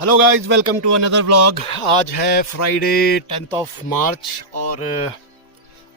Hello guys, welcome to another vlog. आज है Friday 10th of March और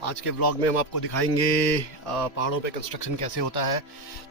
आज के व्लॉग में हम आपको दिखाएंगे पहाड़ों पे कंस्ट्रक्शन कैसे होता है।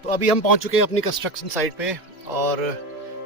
तो अभी हम पहुंच चुके हैं अपनी कंस्ट्रक्शन साइट पे और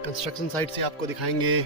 कंस्ट्रक्शन साइट से आपको दिखाएंगे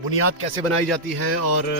बुनियाद कैसे बनाई जाती है और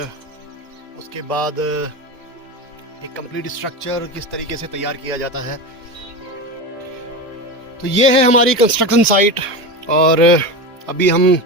उसके बाद एक कंप्लीट स्ट्रक्चर किस तरीके से तैयार किया जाता है। तो ये है हमारी कंस्ट्रक्शन साइट और अभी हम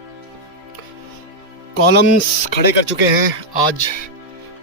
कॉलम्स खड़े कर चुके हैं। आज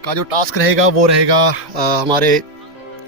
का जो टास्क रहेगा वो रहेगा हमारे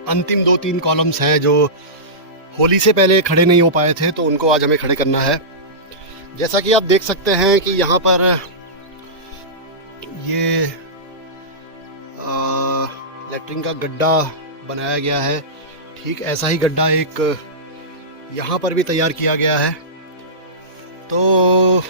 अंतिम 2-3 कॉलम्स हैं जो होली से पहले खड़े नहीं हो पाए थे, तो उनको आज हमें खड़े करना है। जैसा कि आप देख सकते हैं कि यहाँ पर ये लेटरिन का गड्ढा बनाया गया है। ठीक ऐसा ही गड्ढा एक यहाँ पर भी तैयार किया गया है। तो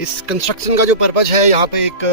इस कंस्ट्रक्शन का जो पर्पज़ है, यहाँ पे एक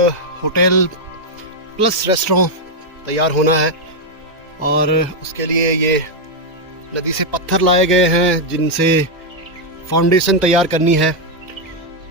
होटल प्लस रेस्टोरेंट तैयार होना है और उसके लिए ये नदी से पत्थर लाए गए हैं जिनसे फाउंडेशन तैयार करनी है।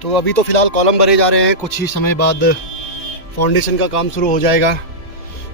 तो अभी तो फ़िलहाल कॉलम भरे जा रहे हैं, कुछ ही समय बाद फाउंडेशन का काम शुरू हो जाएगा।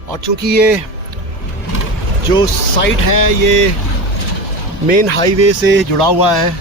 और चूँकि ये जो साइट है ये मेन हाईवे से जुड़ा हुआ है,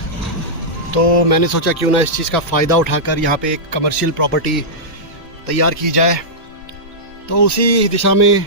तो मैंने सोचा क्यों ना इस चीज़ का फ़ायदा उठाकर यहाँ पे एक कमर्शियल प्रॉपर्टी तैयार की जाए। तो उसी दिशा में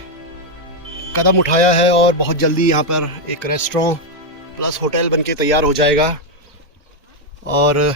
कदम उठाया है और बहुत जल्दी यहाँ पर एक रेस्टोरेंट प्लस होटल बनके तैयार हो जाएगा। और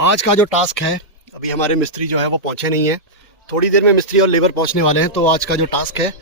आज का जो टास्क है, अभी हमारे मिस्त्री जो है वो पहुँचे नहीं हैं, थोड़ी देर में मिस्त्री और लेबर पहुँचने वाले हैं। तो आज का जो टास्क है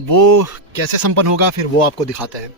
वो कैसे संपन्न होगा फिर वो आपको दिखाते हैं।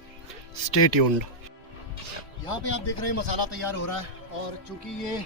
Stay tuned. यहाँ पे आप देख रहे हैं मसाला तैयार हो रहा है और चूँकि ये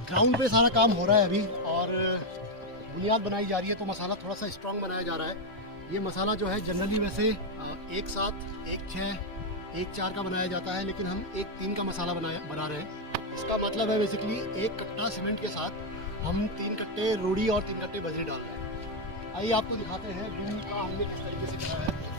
ग्राउंड पे सारा काम हो रहा है अभी और बुनियाद बनाई जा रही है, तो मसाला थोड़ा सा स्ट्रॉन्ग बनाया जा रहा है। ये मसाला जो है जनरली वैसे 1-7, 1-6, 1-4 का बनाया जाता है, लेकिन हम 1-3 का मसाला बना रहे हैं। इसका मतलब है बेसिकली एक कट्टा सीमेंट के साथ हम 3 कट्टे रोड़ी और 3 कट्टे बजरी डाल रहे हैं। आइए आपको दिखाते हैं बिम का हमने किस तरीके से करा है।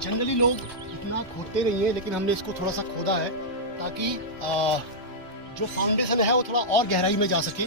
जनरली लोग इतना खोदते नहीं है, लेकिन हमने इसको थोड़ा सा खोदा है ताकि जो फाउंडेशन है वो थोड़ा और गहराई में जा सके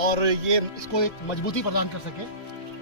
और ये इसको एक मजबूती प्रदान कर सके।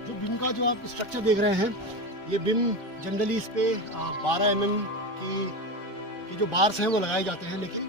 जो बिम का जो आप स्ट्रक्चर देख रहे हैं, ये बिम जनरली इस पे 12 mm की जो बार्स हैं वो लगाए जाते हैं, लेकिन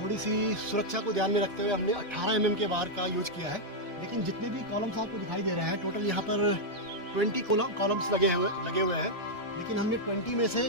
थोड़ी सी सुरक्षा को ध्यान में रखते हुए हमने 18 mm के बार का यूज किया है। लेकिन जितने भी कॉलम्स आपको दिखाई दे रहे हैं, टोटल यहाँ पर 20 कॉलम्स लगे हुए हैं, लेकिन हमने 20 में से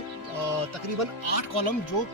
तकरीबन 8 कॉलम जो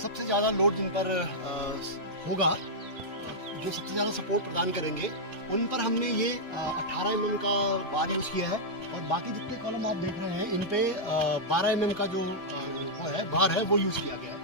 सबसे ज़्यादा लोड जिन पर होगा, जो सबसे ज़्यादा सपोर्ट प्रदान करेंगे, उन पर हमने ये 18 mm का बार यूज़ किया है। और बाकी जितने कॉलम आप देख रहे हैं इन पे 12 mm का जो वो है बार है वो यूज़ किया गया है।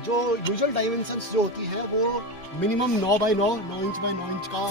जो यूजुअल डायमेंशंस जो होती है वो minimum 9x9, 9 inch by 9 inch का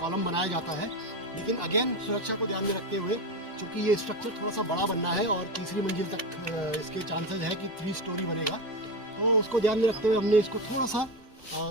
कॉलम बनाया जाता है। लेकिन अगेन सुरक्षा को ध्यान में रखते हुए, चूँकि ये स्ट्रक्चर थोड़ा सा बड़ा बनना है और तीसरी मंजिल तक इसके चांसेस है कि 3 स्टोरी बनेगा, तो उसको ध्यान में रखते हुए हमने इसको थोड़ा सा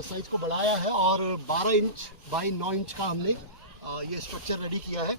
साइज को बढ़ाया है और 12 इंच बाई 9 इंच का हमने ये स्ट्रक्चर रेडी किया है।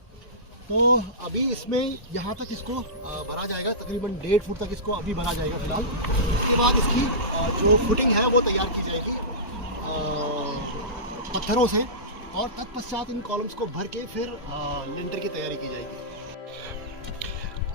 तो अभी इसमें यहाँ तक इसको भरा जाएगा, तकरीबन 1.5 फुट तक इसको अभी भरा जाएगा फिलहाल। उसके बाद इसकी जो फुटिंग है वो तैयार की जाएगी पत्थरों से और तत्पश्चात इन कॉलम्स को भर के फिर लिंटर की तैयारी की जाएगी।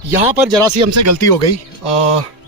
यहाँ पर जरा सी हमसे गलती हो गई।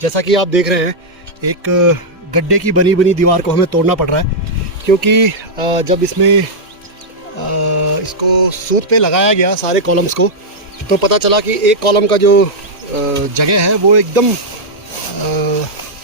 जैसा कि आप देख रहे हैं, एक गड्ढे की बनी दीवार को हमें तोड़ना पड़ रहा है, क्योंकि जब इसमें इसको सूत पे लगाया गया सारे कॉलम्स को, तो पता चला कि एक कॉलम का जो जगह है वो एकदम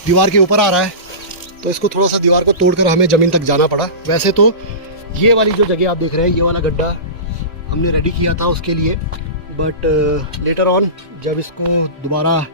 दीवार के ऊपर आ रहा है। तो इसको थोड़ा सा दीवार को तोड़कर हमें ज़मीन तक जाना पड़ा। वैसे तो ये वाली जो जगह आप देख रहे हैं, ये वाला गड्ढा हमने रेडी किया था उसके लिए, बट लेटर ऑन जब इसको दोबारा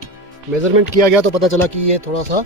मेज़रमेंट किया गया तो पता चला कि ये थोड़ा सा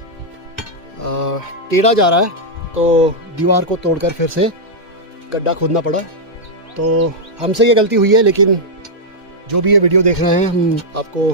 टेढ़ा जा रहा है, तो दीवार को तोड़कर फिर से गड्ढा खोदना पड़ा। तो हमसे ये गलती हुई है, लेकिन जो भी ये वीडियो देख रहे हैं, हम आपको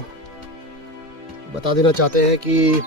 बता देना चाहते हैं कि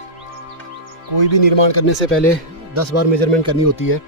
कोई भी निर्माण करने से पहले 10 बार मेज़रमेंट करनी होती है।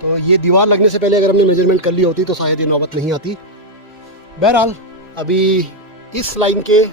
तो ये दीवार लगने से पहले अगर हमने मेज़रमेंट कर ली होती तो शायद ये नौबत नहीं आती। बहरहाल अभी इस लाइन के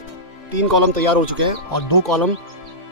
3 कॉलम तैयार हो चुके हैं और 2 कॉलम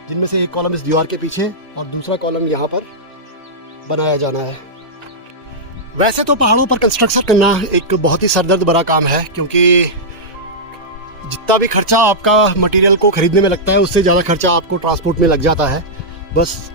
जिनमें से एक कॉलम इस दीवार के पीछे और दूसरा कॉलम यहाँ पर बनाया जाना है। वैसे तो पहाड़ों पर कंस्ट्रक्शन करना एक बहुत ही सरदर्द भरा काम है, क्योंकि जितना भी खर्चा आपका मटेरियल को खरीदने में लगता है उससे ज़्यादा खर्चा आपको ट्रांसपोर्ट में लग जाता है। बस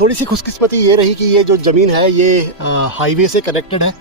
थोड़ी सी खुशकिस्मती ये रही कि ये जो ज़मीन है ये हाईवे से कनेक्टेड है,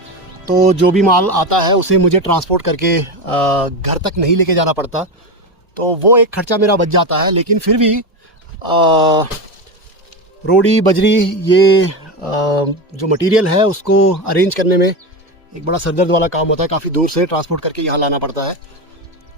तो जो भी माल आता है उसे मुझे ट्रांसपोर्ट करके घर तक नहीं लेके जाना पड़ता, तो वो एक खर्चा मेरा बच जाता है। लेकिन फिर भी रोड़ी बजरी ये जो मटेरियल है उसको अरेंज करने में एक बड़ा सरदर्द वाला काम होता है। काफ़ी दूर से ट्रांसपोर्ट करके यहाँ लाना पड़ता है।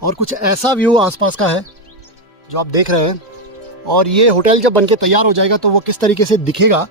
और कुछ ऐसा व्यू आसपास का है जो आप देख रहे हैं, और ये होटल जब बनके तैयार हो जाएगा तो वो किस तरीके से दिखेगा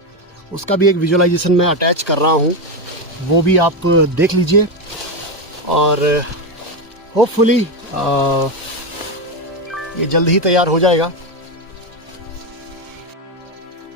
उसका भी एक विजुअलाइजेशन मैं अटैच कर रहा हूँ, वो भी आप देख लीजिए। और होपफुली ये जल्द ही तैयार हो जाएगा।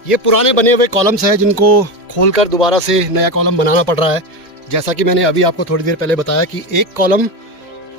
ये पुराने बने हुए कॉलम्स हैं जिनको खोलकर दोबारा से नया कॉलम बनाना पड़ रहा है। जैसा कि मैंने अभी आपको थोड़ी देर पहले बताया कि एक कॉलम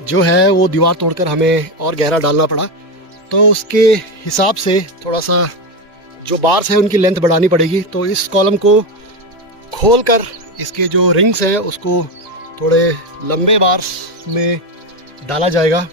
जो है वो दीवार तोड़कर हमें और गहरा डालना पड़ा, तो उसके हिसाब से थोड़ा सा जो बार्स हैं उनकी लेंथ बढ़ानी पड़ेगी। तो इस कॉलम को खोलकर इसके जो रिंग्स हैं उसको थोड़े लंबे बार्स में डाला जाएगा।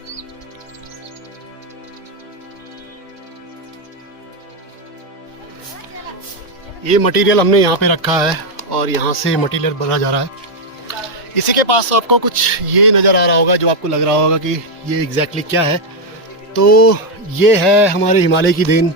ये मटेरियल हमने यहाँ पे रखा है और यहाँ से मटेरियल भरा जा रहा है। इसी के पास आपको कुछ ये नज़र आ रहा होगा जो आपको लग रहा होगा कि ये एग्जैक्टली क्या है। तो ये है हमारे हिमालय की देन।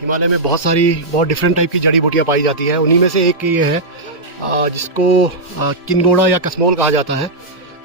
हिमालय में बहुत डिफरेंट टाइप की जड़ी बूटियाँ पाई जाती है। उन्हीं में से एक ये है जिसको किनगोड़ा या कसमोल कहा जाता है।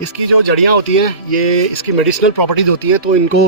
इसकी जो जड़ियाँ होती हैं ये इसकी मेडिसिनल प्रॉपर्टीज़ होती हैं, तो इनको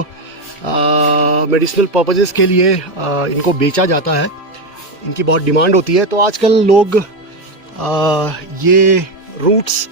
मेडिसिनल पर्पजेज़ के लिए इनको बेचा जाता है। इनकी बहुत डिमांड होती है। तो आजकल लोग ये रूट्स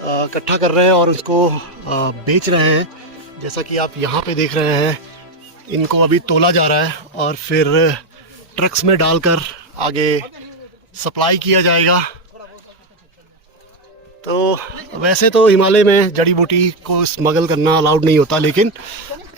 इकट्ठा कर रहे हैं और उसको बेच रहे हैं। जैसा कि आप यहाँ पे देख रहे हैं, इनको अभी तोला जा रहा है और फिर ट्रक्स में डालकर आगे सप्लाई किया जाएगा। तो वैसे तो हिमालय में जड़ी बूटी को स्मगल करना अलाउड नहीं होता, लेकिन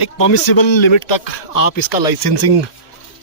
एक परमिसिबल लिमिट तक आप इसका लाइसेंसिंग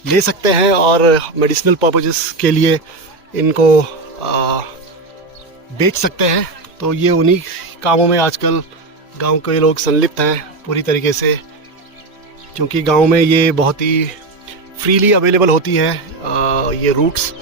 ले सकते हैं और मेडिसिनल पर्पजेस के लिए इनको बेच सकते हैं। तो ये उन्हीं कामों में आजकल गांव के लोग संलिप्त हैं पूरी तरीके से, क्योंकि गांव में ये बहुत ही फ्रीली अवेलेबल होती है ये रूट्स,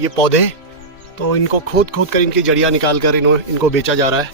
ये पौधे। तो इनको खोद कर इनकी जड़ियाँ निकाल कर इनको बेचा जा रहा है।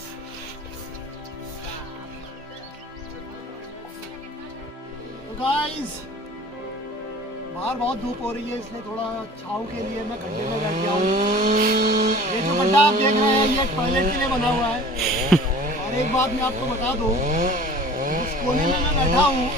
गाइस, बाहर बहुत धूप हो रही है, इसलिए थोड़ा छांव के लिए मैं गड्ढे में बैठ गया हूँ। ये जो गड्ढा आप देख रहे हैं ये टॉयलेट के लिए बना हुआ है। और एक बात मैं आपको बता दूँ, उस कोने में मैं बैठा हूँ,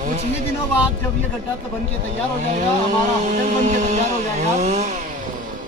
कुछ ही दिनों बाद जब ये गड्ढा बन के तैयार हो जाएगा, हमारा होटल बन के तैयार हो जाएगा,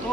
तो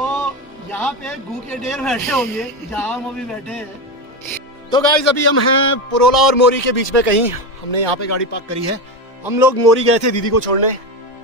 यहाँ पे गू के ढेर बैठे होंगे जहाँ हम अभी बैठे हैं। तो गाइस, अभी हम हैं पुरोला और मोरी के बीच में कहीं। हमने यहाँ पे गाड़ी पार्क करी है। हम लोग मोरी गए थे दीदी को छोड़ने,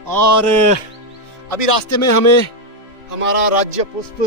और अभी रास्ते में हमें हमारा राज्य पुष्प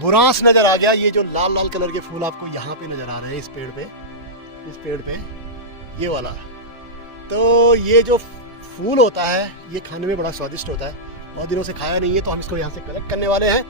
बुरांस नज़र आ गया। ये जो लाल लाल कलर के फूल आपको यहाँ पे नज़र आ रहे हैं इस पेड़ पे ये वाला। तो ये जो फूल होता है ये खाने में बड़ा स्वादिष्ट होता है। बहुत दिनों से खाया नहीं है, तो हम इसको यहाँ से कलेक्ट करने वाले हैं।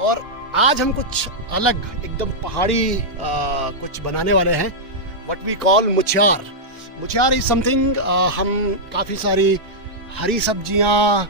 और आज हम कुछ अलग एकदम पहाड़ी कुछ बनाने वाले हैं, व्हाट वी कॉल मुछियार। मुछियार इज समथिंग, हम काफ़ी सारी हरी सब्जियां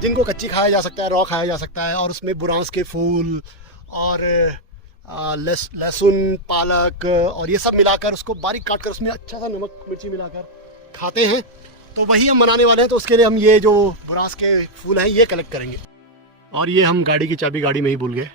जिनको कच्ची खाया जा सकता है, रॉ खाया जा सकता है, और उसमें बुरांस के फूल और लहसुन, पालक और ये सब मिलाकर उसको बारीक काट कर उसमें अच्छा सा नमक मिर्ची मिलाकर खाते हैं। तो वही हम बनाने वाले हैं। तो उसके लिए हम ये जो बुरांस के फूल हैं ये कलेक्ट करेंगे। और ये हम गाड़ी की चाबी गाड़ी में ही भूल गए,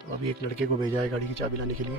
तो अभी एक लड़के को भेजा है गाड़ी की चाबी लाने के लिए।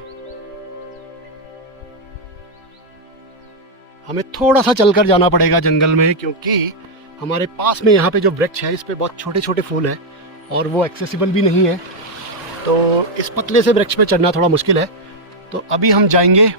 हमें थोड़ा सा चलकर जाना पड़ेगा जंगल में, क्योंकि हमारे पास में यहाँ पे जो वृक्ष है इस पे बहुत छोटे छोटे फूल हैं और वो एक्सेसिबल भी नहीं है। तो इस पतले से वृक्ष पे चढ़ना थोड़ा मुश्किल है। तो अभी हम जाएंगे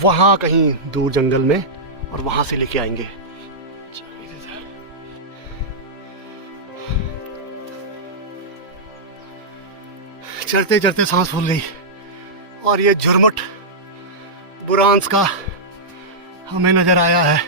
वहाँ कहीं दूर जंगल में और वहाँ से लेके आएंगे। चढ़ते चढ़ते सांस फूल गई, और ये झुरमुट बुरांस का हमें नज़र आया है,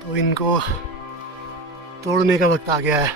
तो इनको तोड़ने का वक्त आ गया है।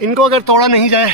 इनको अगर तोड़ा नहीं जाए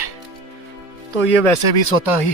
तो ये वैसे भी स्वतः ही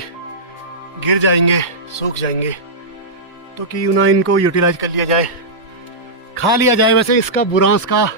गिर जाएंगे, सूख जाएंगे। तो क्यों ना इनको यूटिलाइज कर लिया जाए, खा लिया जाए। वैसे इसका बुरांस का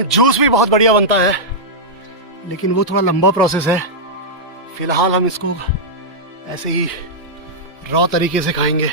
जूस भी बहुत बढ़िया बनता है, लेकिन वो थोड़ा लंबा प्रोसेस है। फिलहाल हम इसको ऐसे ही रॉ तरीके से खाएंगे।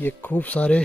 ये खूब सारे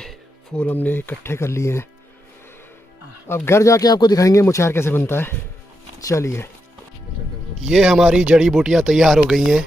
फूल हमने इकट्ठे कर लिए हैं। अब घर जाके आपको दिखाएंगे मुछियार कैसे बनता है। चलिए, ये हमारी जड़ी बूटियां तैयार हो गई हैं।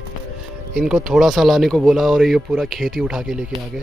इनको थोड़ा सा लाने को बोला और ये पूरा खेत ही उठा के लेके आ गए।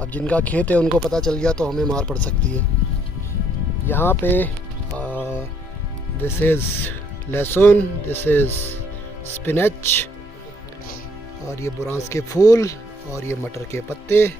अब जिनका खेत है उनको पता चल गया तो हमें मार पड़ सकती है। यहाँ पे दिस इज़ लहसुन, दिस इज़ स्पिनच, और ये बुरांस के फूल, और ये मटर के पत्ते,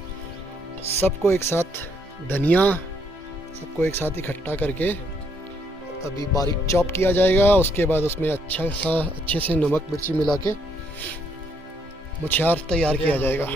सबको एक साथ, धनिया, सबको एक साथ इकट्ठा करके अभी बारीक चॉप किया जाएगा। उसके बाद उसमें अच्छे से नमक मिर्ची मिला के मुछियार तैयार किया जाएगा।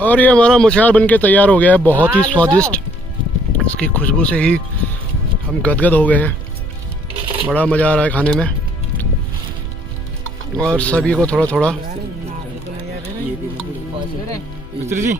और ये हमारा मुछियार बनके तैयार हो गया है, बहुत ही स्वादिष्ट। इसकी खुशबू से ही हम गदगद हो गए हैं। बड़ा मज़ा आ रहा है खाने में। और सभी को थोड़ा थोड़ा। मिस्त्री जी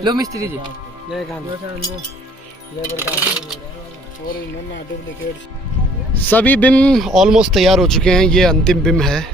लो मिस्त्री जी। सभी बिम ऑलमोस्ट तैयार हो चुके हैं। ये अंतिम बिम है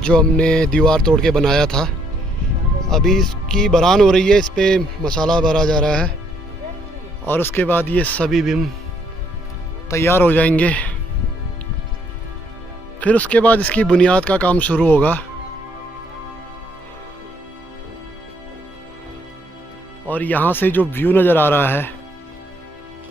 जो हमने दीवार तोड़ के बनाया था। अभी इसकी बरान हो रही है, इस पे मसाला भरा जा रहा है और उसके बाद ये सभी बिम तैयार हो जाएंगे। फिर उसके बाद इसकी बुनियाद का काम शुरू होगा। और यहाँ से जो व्यू नज़र आ रहा है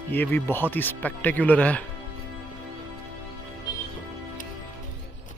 ये भी बहुत ही स्पेक्टेक्युलर है,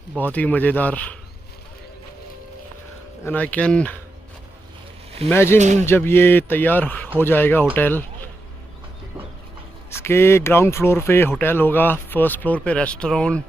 बहुत ही मज़ेदार। एंड आई कैन इमेजिन जब ये तैयार हो जाएगा होटल, इसके ग्राउंड फ्लोर पे होटल होगा, फर्स्ट फ्लोर पे रेस्टोरेंट,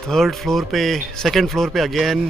थर्ड फ्लोर पे, सेकंड फ्लोर पे अगेन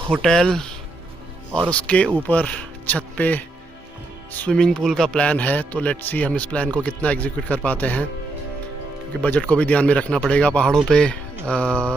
होटल, और उसके ऊपर छत पे स्विमिंग पूल का प्लान है। तो लेट्स सी हम इस प्लान को कितना एग्जीक्यूट कर पाते हैं, क्योंकि बजट को भी ध्यान में रखना पड़ेगा। पहाड़ों पे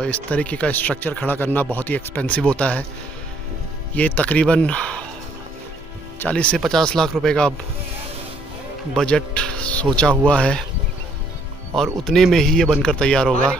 इस तरीके का स्ट्रक्चर खड़ा करना बहुत ही एक्सपेंसिव होता है। ये तकरीबन 40 से 50 लाख रुपए का बजट सोचा हुआ है और उतने में ही ये बनकर तैयार होगा।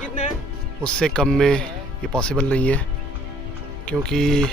उससे कम में ये पॉसिबल नहीं है, क्योंकि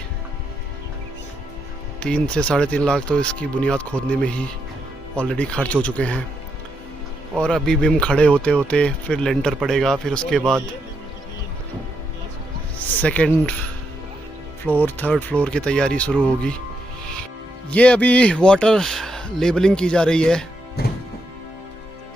3 से 3.5 लाख तो इसकी बुनियाद खोदने में ही ऑलरेडी खर्च हो चुके हैं। और अभी बिम खड़े होते होते फिर लेंटर पड़ेगा, फिर उसके बाद सेकंड फ्लोर, थर्ड फ्लोर की तैयारी शुरू होगी। ये अभी वाटर लेबलिंग की जा रही है।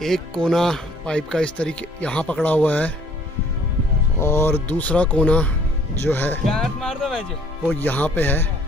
एक कोना पाइप का इस तरीके यहाँ पकड़ा हुआ है और दूसरा कोना जो है वो यहाँ पे है।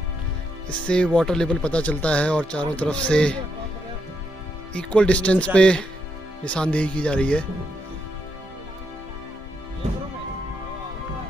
इससे वाटर लेवल पता चलता है और चारों तरफ से इक्वल डिस्टेंस पे निशानदेही की जा रही है।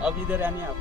अब इधर आने आप।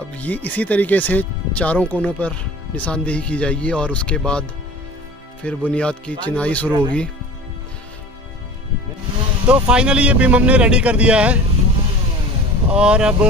अब ये इसी तरीके से चारों कोनों पर निशानदेही की जाएगी और उसके बाद फिर बुनियाद की चिनाई शुरू होगी। तो फाइनली ये बिम हमने रेडी कर दिया है और अब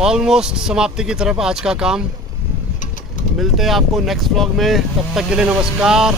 ऑलमोस्ट समाप्ति की तरफ आज का काम। मिलते हैं आपको नेक्स्ट व्लॉग में, तब तक के लिए नमस्कार।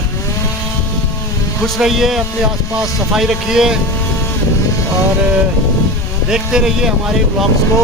खुश रहिए, अपने आसपास सफाई रखिए और देखते रहिए हमारे व्लॉग्स को।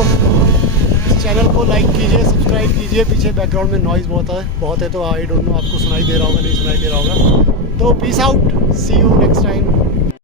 इस चैनल को लाइक कीजिए, सब्सक्राइब कीजिए। पीछे बैकग्राउंड में नॉइज़ बहुत है तो आई डोंट नो आपको सुनाई दे रहा होगा, नहीं सुनाई दे रहा होगा। तो peace out, see you next time.